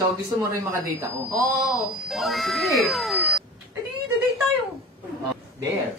So, gusto mo rin makadate ako? Oo. Oh, sige. Eh, di, date tayo. Oh, there.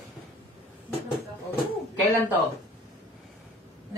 Kailan to?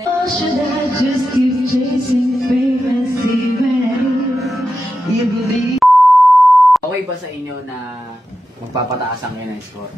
Or should I just keep chasing fame and see where you believe? Okay ba sa inyo na magpapataasan kayo ng score?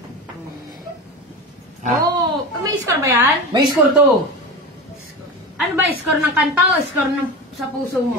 Oo. May score ba yan? May score to! Ano ba, score ng kanta o score ng sa puso mo?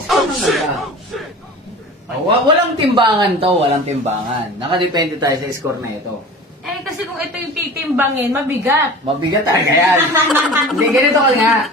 Walang timbangan to, walang timbangan. Nakadepende tayo sa score na ito. Eh, kasi kung ito yung titimbangin, mabigat. Mabigat talaga yan. Hindi, ganito ka nga.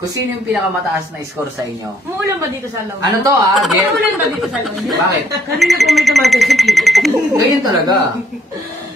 Kung sino yung pinakamataas na score sa inyo? Umuulan ba dito sa loob? Ano to ha? Umuulan ba dito sa loob? Bakit? Kanina po may tumatasik. Ganyan talaga.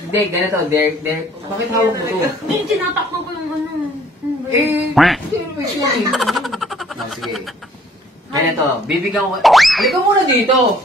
Hindi, ganito. Bakit hawak mo to? Hindi, tinatakpan ko ng ano. Eh, sino ba yun? No, sige. Ganito, bibigyan ko... Halika muna dito!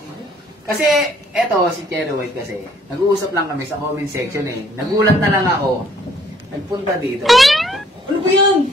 Kasi, eto, si Cherry White kasi, nag-uusap lang kami sa comment section eh. Nagulat na lang ako. Nagpunta dito. Ano ba yan?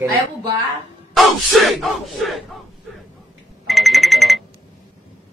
Ganito. Ayaw mo ba? Oh, shit! Oh, ganito.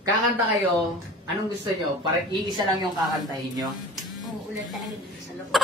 Kakanta kayo. Anong gusto nyo? Parang iisa lang yung kakantahin nyo. Oo, ulan tayo dito sa loob.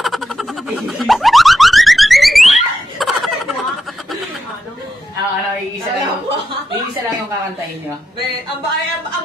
Iisa lang yung kakantahin nyo. Aba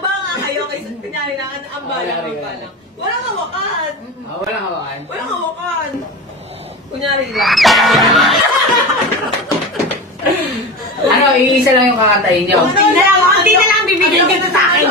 nga kayo kasi kunyari na aba lang. Walang hawakan. Walang hawakan. Walang hawakan. Kunyari lang. Ano, iisa lang yung kakantahin nyo. Hindi na lang bibigyan dito sa akin.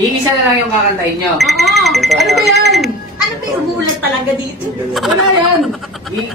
Iisa na lang yung kakantahin nyo. Oo. Ano ba yan? Ano ba yung umuulan talaga dito? Wala yan.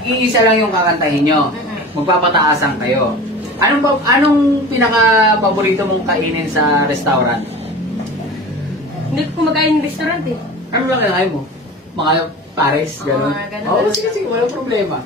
Iisa lang yung kakantahin nyo. Magpapataasan kayo. Anong pinaka-paborito mong kainin sa restaurant? Hindi ko kumakain ng restaurant eh. Ano lang kinain mo? Mga pares, gano'n? Oo, sige, walang problema.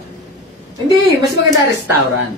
Hindi, mas maganda restaurant.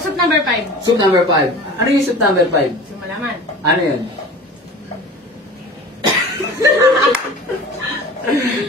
Soup number 5. Soup number 5. Ano yung soup number 5? Sumalaman. Ano yun?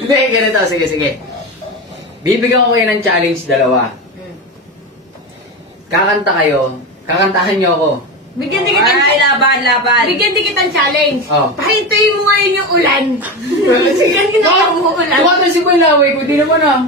Hindi, ganito. Sige. Bibigyan ko kayo ng challenge dalawa. Kakanta kayo. Kakantahan nyo ako. Bigyan din kitang laban. Bigyan din kitang challenge. Oh. Pahintuin mo ngayon yung ulan. Sige, ginagawa mo ulan. Tumatansin ko yung laway ko. Di naman ah.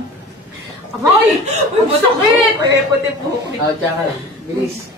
Aray! Masakit! Puti po. Tsaka lang. Bilis.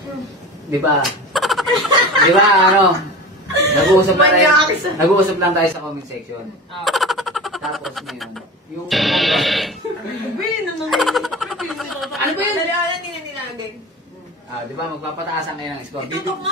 Di ba, nag-uusap lang tayo sa comment section. Tapos ngayon, yung... Ano ba yun? Dali-alan nilalagay. Di ba, magpapataasan kayo ng score. Itutok mo!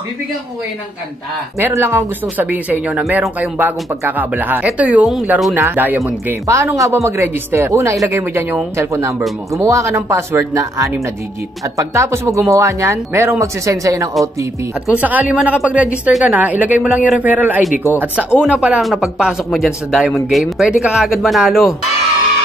Bibigyan ko kayo ng kanta. Meron lang akong gustong sabihin sa inyo na meron kayong bagong pagkakaabalahan. Ito yung laro na Diamond Game. Paano nga ba mag-register? Una, ilagay mo dyan yung cellphone number mo. Gumawa ka ng password na 6 na digit. At pagtapos mo gumawa niyan, merong magsisend sa'yo ng OTP. At kung sakali man nakapag-register ka na, ilagay mo lang yung referral ID ko. At sa una pa lang na pagpasok mo dyan sa Diamond Game, pwede ka kaagad manalo.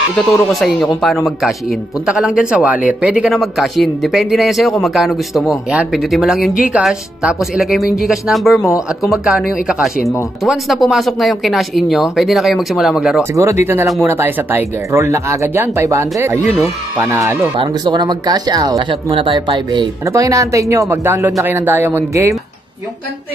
Ituturo ko sa inyo kung paano mag-cash in. Punta ka lang dyan sa wallet. Pwede ka na mag-cash in. Depende na yan sa'yo kung magkano gusto mo. Yan, pindutin mo lang yung GCash. Tapos ilagay mo yung GCash number mo at kung magkano yung ika-cash in mo. At once na pumasok na yung kinash in nyo, pwede na kayo magsimula maglaro. Siguro dito na lang muna tayo sa Tiger. Roll na kaagad yan, 500. Ayun panalo. Parang gusto ko na mag-cash out. Cash out muna tayo 5-8. Ano pang inaantay nyo? Mag-download na kayo ng Diamond Game. Yung kanta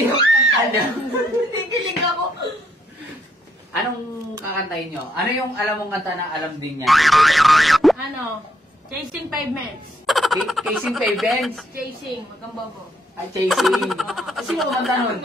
Kilig ako. Anong kakantahin nyo? Ano yung alam mong kanta na alam din niya? Chasing pavements. Chasing Pavements? Chasing, magkambobo. Ay, Chasing. Sino kumanta nun?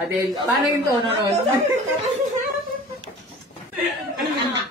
Adele. Paano yung tono nun?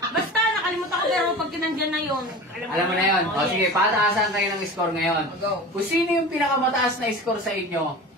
Basta, nakalimutan ko pero pag kinandyan na yun. Alam mo na yun. O sige, pataasan kayo ng score ngayon. Kung sino yung pinakamataas na score sa inyo,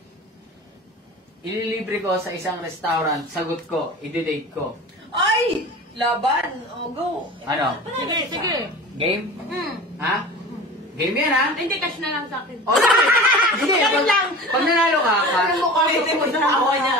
ililibre ko sa isang restaurant, sagot ko, i-date ko. Ay! Laban! O, go! Ano? Sige. Game? Ha? Game yan ha? Hindi, cash na lang sa akin. O, sige. Pag nanalo ka, Pwede mo sa ako niya.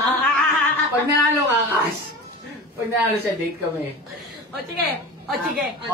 Pag nanalo ka, cash. Pag nanalo siya, date kami. O, sige. Okay. Ay,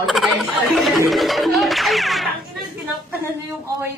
parang pinaptanan na yung oil.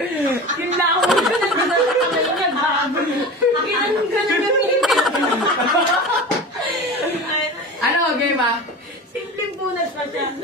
Yung lawak na pinaptanan na yung nagbago. Ginanong ka na yung hindi. Ano, game ha? Simpleng punas pa siya.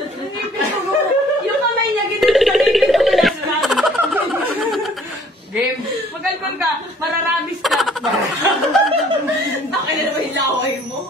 Yung kamay niya, ginanong sa simpleng punas pa. Game. Magalpang ka, mararabis ka. Nakakala naman yung laway mo.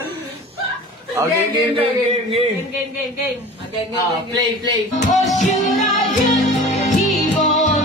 Okay, game. Game. Play. Or should I just keep on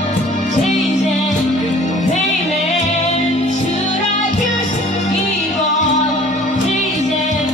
chasing payment? Should I just keep on chasing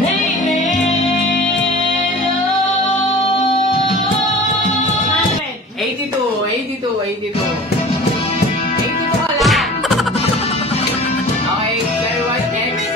payment? Oh. 82 ka lang. Okay, very well. Next.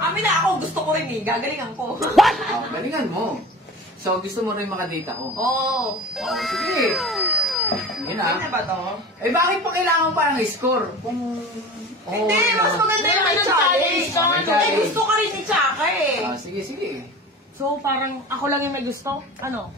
Amin na ako, gusto ko rin eh. Gagalingan ko. Oh, galingan mo. So, gusto mo rin makadate ako? Oo. Oh, sige. Yun Ano ba to? Eh, bakit pa kailangan pa ng score? Kung... Hindi, mas maganda yung may challenge. May challenge. Eh, gusto ka rin ni Chaka eh. Sige. So, parang ako lang yung may gusto? Ano?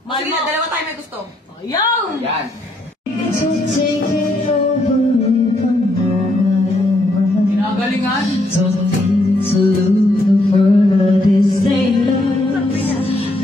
Mali na, dalawa tayo may gusto. Ayaw! Yan. So take it over if I'm wrong. Ginagalingan. Don't need to look further, this ain't love.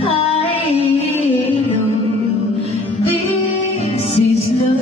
I know this is love,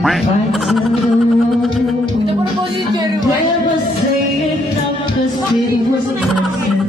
but if I tell the world, never say it now, 'cause it was a blessing.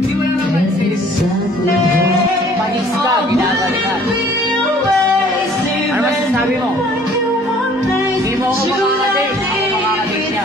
Hindi mo na naman panis ka, ginagalingan. Ano masasabi mo? Hindi mo ako makakadate. Ako makakadate niya.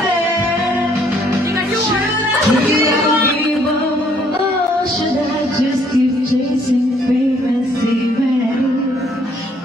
Should I just keep chasing fame and see when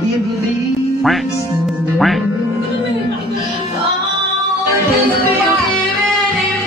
it leads nowhere? Oh, if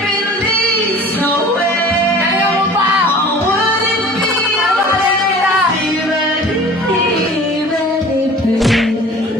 it leads nowhere, Kaya mo pa! would it be even if it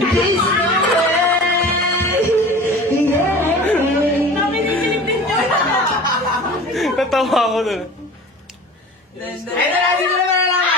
leads nowhere? Yeah. Natawa ako dun. Ito na, hindi mo na malalaman.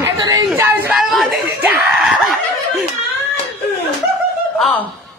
Ito na yung chance para makadate si Chaka!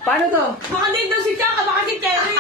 Paano to? Baka din daw si Chaka, baka si Cherry.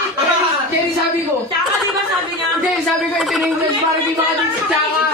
Cherry, sabi ko. Chaka, di ba sabi niya? Hindi, sabi ko ito na yung chance para di makadate si Chaka.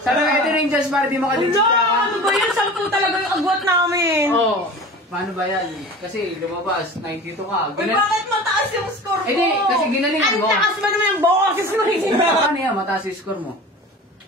Sabi ko ito na yung chance para di makadate si No, Chaka. ano ba yan? 10 talaga yung agwat namin. Oo. Paano ba yan? Kasi lumabas, 92 ka. Uy, bakit mataas yung score ko? Hindi, kasi ginalingan Ang mo. taas ba naman yung boses mo rin? Paano yan? Mataas yung score mo.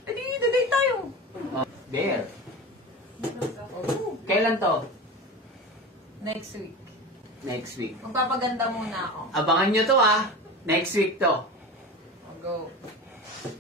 Eh, di, date tayo. Oh, there. Kailan to? Next week. Next week. Magpapaganda muna ako. Abangan nyo to Next week to. I'll go.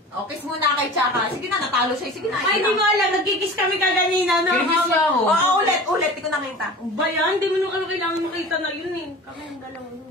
O, kiss muna kay Chaka. Sige na, natalo siya. Sige na. Ay, di mo alam, nagkikis kami kaganina. No? Kinikis na ako. Oo, ulit. Di ko nakita. Ba yan? Di mo nung kailangan makita na yun eh. Kami ang dalawa nun.